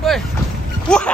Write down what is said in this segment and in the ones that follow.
Woi. Wah.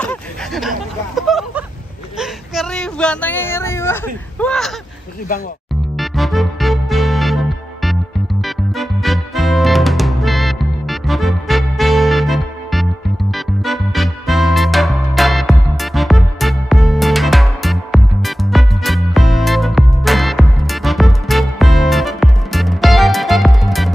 Ngeri bantangnya ngeri. Wah. Bersih bang kok.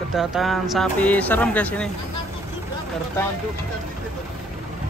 Kedatangan sapi serem guys ini.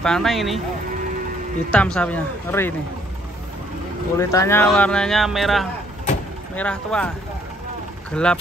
Banteng ini. Hitam sapinya, ngeri ini. Kulitannya warnanya merah. Merah tua. Gelap.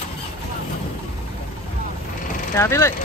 Hati-hati, Lek.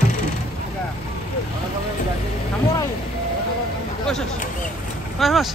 Kamu ora, Lek. Mas.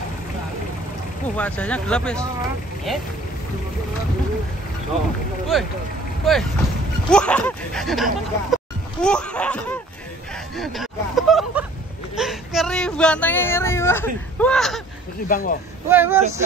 Wajahnya gelap, guys. Woi. Wah. Ngeri bantangnya ngeri. Wah. Bersih bang kok. Woi, Bos.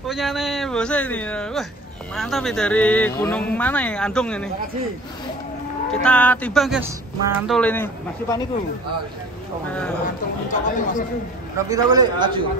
Punya nih bos ini. Wah, mantap ya dari gunung mana ya? Andung ini. Kita tiba, guys. Mantul ini. Masih paniku. Tapi tak boleh maju.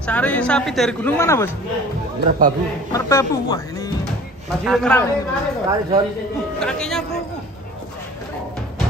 Cari sapi dari gunung mana, Bos? Merbabu. Wah, ini akram. Kakinya bro.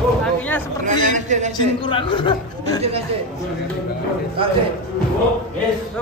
Kakinya seperti jin kura-kura.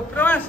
Berapa mas?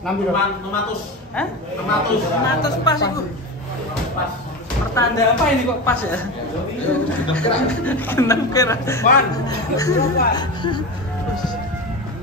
600. Hah? 600 pas itu. Pertanda apa ini kok pas ya? Genap kira.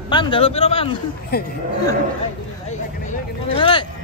Pan jalur piro pan? Gimana?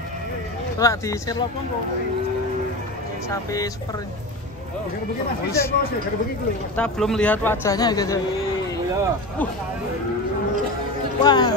Coba di Sherlock kok. Sapi super. Kita belum lihat wajahnya guys. Wah,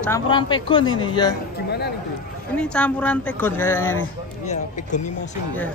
campuran pegon ini ya. Gimana nih, Bro? Ini campuran pegon kayaknya nih. Iya, pegon limosin ya.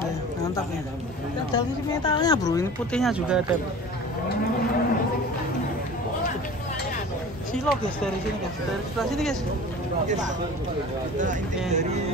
Ya, mantap ya. Ada ini metalnya, Bro. Ini putihnya juga ada. Silo guys dari sini guys. Dari sebelah sini guys.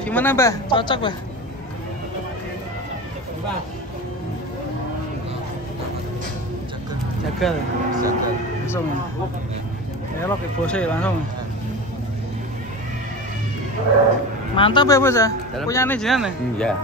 Gimana, Mbah? Cocok, Mbah? Jagal. Langsung. Elok ya bosnya langsung. Mantap ya, Bos ya. Punya nih jenengan ya? Iya.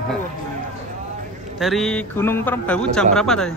Dari Gunung Merbabu jam berapa tadi?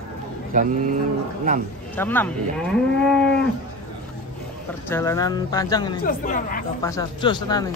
Jam 6. Jam 6. Perjalanan panjang ini ke pasar. Jos tenan nih.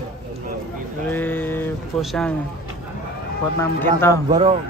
Dari bosnya ini. Buat 6 kintal. Baru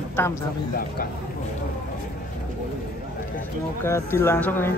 hitam sapi. Semoga deal langsung nih.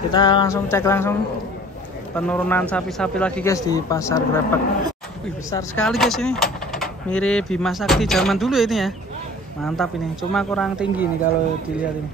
Kita langsung cek langsung penurunan sapi-sapi lagi guys di pasar Gerabak. Wih, besar sekali guys ini. Mirip Bima Sakti zaman dulu ini ya. Mantap ini. Cuma kurang tinggi nih kalau dilihat ini.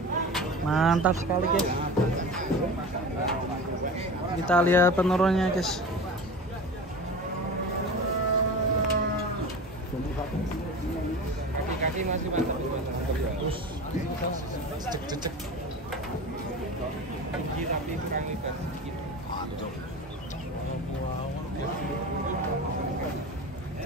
Mantap sekali guys. Kita lihat penurunannya guys. kaki masih mantap. Cek. Tinggi tapi kurang lebar sedikit.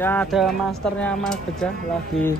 Ada masternya Mas Beja lagi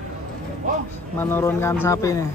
menurunkan sapi nih.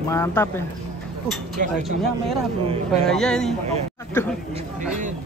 Mantap ya. Bajunya merah bro, bahaya ini. Aduh.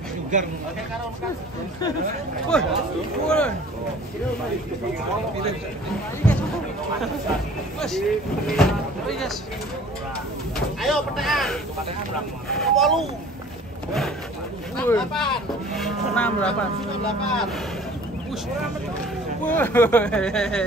Sugar. Ayo petekan. Polu. 68. 68.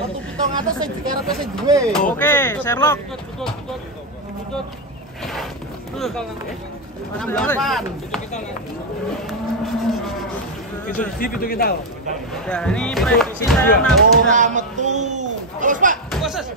Untuk pitong atas sing dikarepe sing duwe. Oke, Sherlock. 68. Itu kita. Ya, ini prediksi saya 69. Ora metu. Awas, Pak. Proses.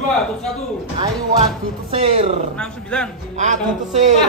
Maju. Ayo adi tesir. 69. Adi tesir.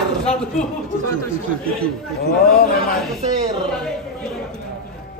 Oh, memang tesir.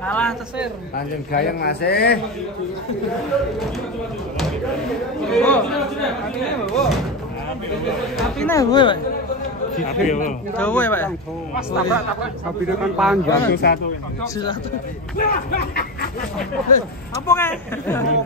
Kalah tesir. Lanjut gayeng masih. Apine gue, Pak. Api ya, Bang. Dawa ya, Pak. Sapi kan panjang tuh satu. Satu. Apa kae?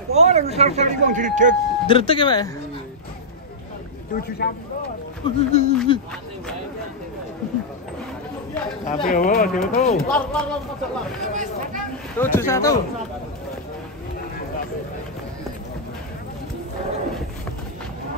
Oh, ada besar-besar wong diredek. Dretek ya, Pak. 7 sapi. Api ya, Bang. Tuh. 71.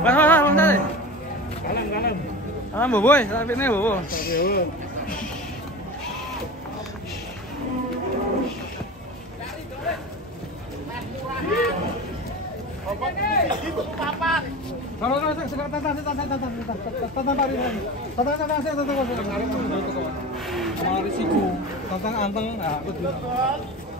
Wah, loncat deh. Kalem. Alam boboy, sapine bobo. Api ya, Bang.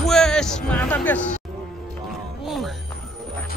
Wes, mantap guys.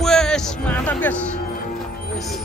Wes, mantap guys. Wes.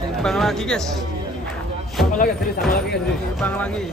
Timbang lagi guys. Sama lagi. Timbang lagi.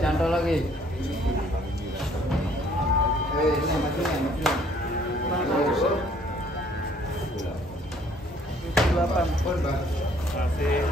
Cantol lagi. Masih.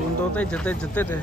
Buntutnya jetit-jetit ya.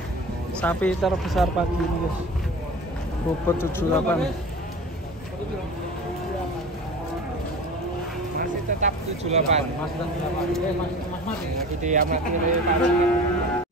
Sapi terbesar pagi ini guys. Bobot 78. Masih tetap 78. Lagi diamati oleh Pak.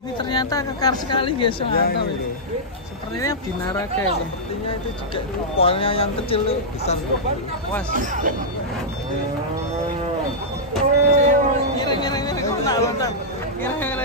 Ini ternyata kekar sekali guys, mantap ya. Sepertinya binara kayak ini. Artinya itu juga polnya yang kecil tuh besar. Was. Ngira-ngira loncat. Ngira-ngira.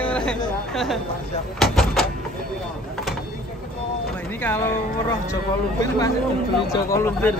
Wah, ini kalau roh Joko Lumpir pasti beli Joko Lumpir.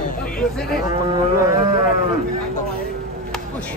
Wush,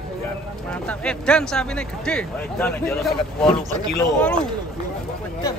mantap. Dan sapi ini gede. Dan jual 8 per kilo. Dan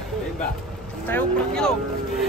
tew per kilo.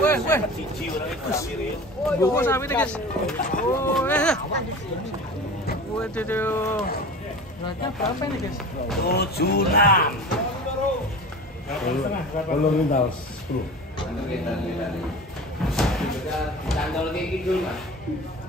Weh. Siji orang itu sendiri. Boko sapi ini guys. Oh, Waduh. Beratnya berapa ini guys? 76. Belum minta 10.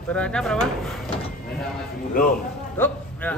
Beratnya berapa? Belum. Tuh, ya.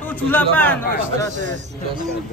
78.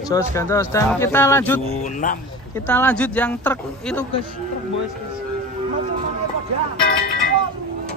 Jos gantos. Dan kita lanjut. 76. Kita lanjut yang truk itu guys. Truk boys guys.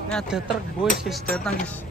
Ini ada truk boys guys datang guys.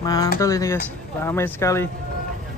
Mantul ini guys. Ramai sekali.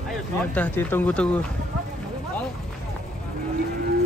Ini udah ditunggu-tunggu.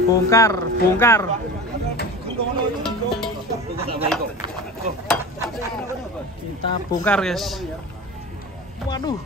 Bongkar. Kita bongkar guys. Waduh,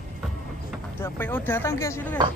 ada PO datang guys itu guys.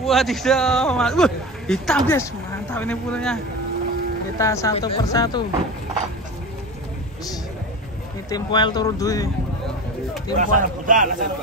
Wah tidak, hitam guys, mantap ini pulangnya. Kita satu persatu. Ini tim Poel turun dulu nih. Tim Poel.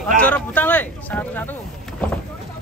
Ojo rebutan le, satu-satu.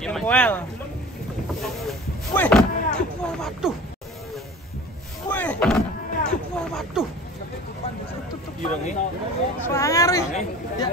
Tim Poel. Wih, tim Poel waduh. Wih, tim Poel waduh. Selangar nih. Ya.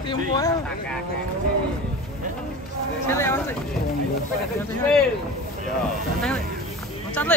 Tim Poel. Sini awas le. Santai le. Loncat le.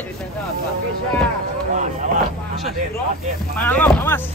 Malam, awas.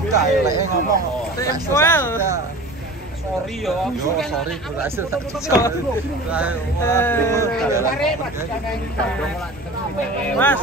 Juga ya ngomong. Tim Poel. Sorry yo. Sorry berhasil tak Mas,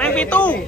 peng pitu.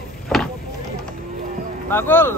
Bakul.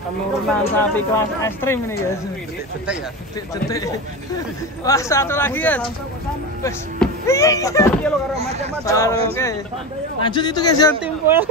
Penurunan sapi kelas ekstrim ini guys. Cetek ya. Cetek. Wah, satu lagi guys. Wes. Oke. Lanjut itu guys yang tim Poel.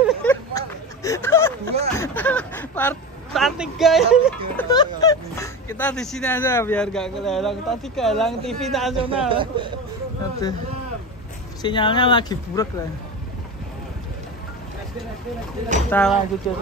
Taktik guys. Kita di sini aja biar gak kehalang. Tadi kehalang TV nasional. Aduh. Sinyalnya lagi buruk lah. Kita lanjut ya.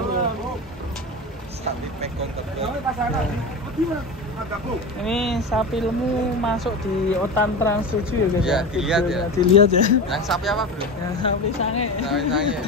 Ini sapi lemu masuk di Otan Trans 7 ya guys. Ya, dilihat ya. Dilihat ya. Yang sapi apa bro? Yang sapi sange. Sange.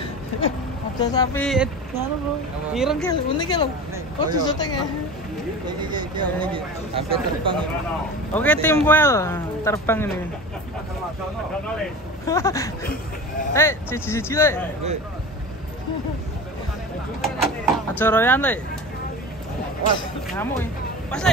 Ada sapi ngono bro. Ireng ke unik ya lo. Oh di syuting ya. Ini hampir terbang. Oke tim Well terbang ini. Cici le. Aja royan le. Kamu ini. Pas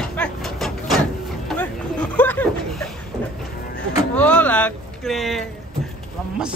oh lakre lemes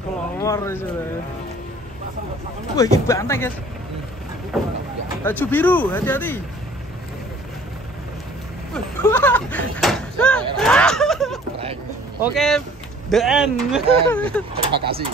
keluar sudah. Wah ini bantai guys. Baju biru hati-hati. Oke, the end. Terima kasih.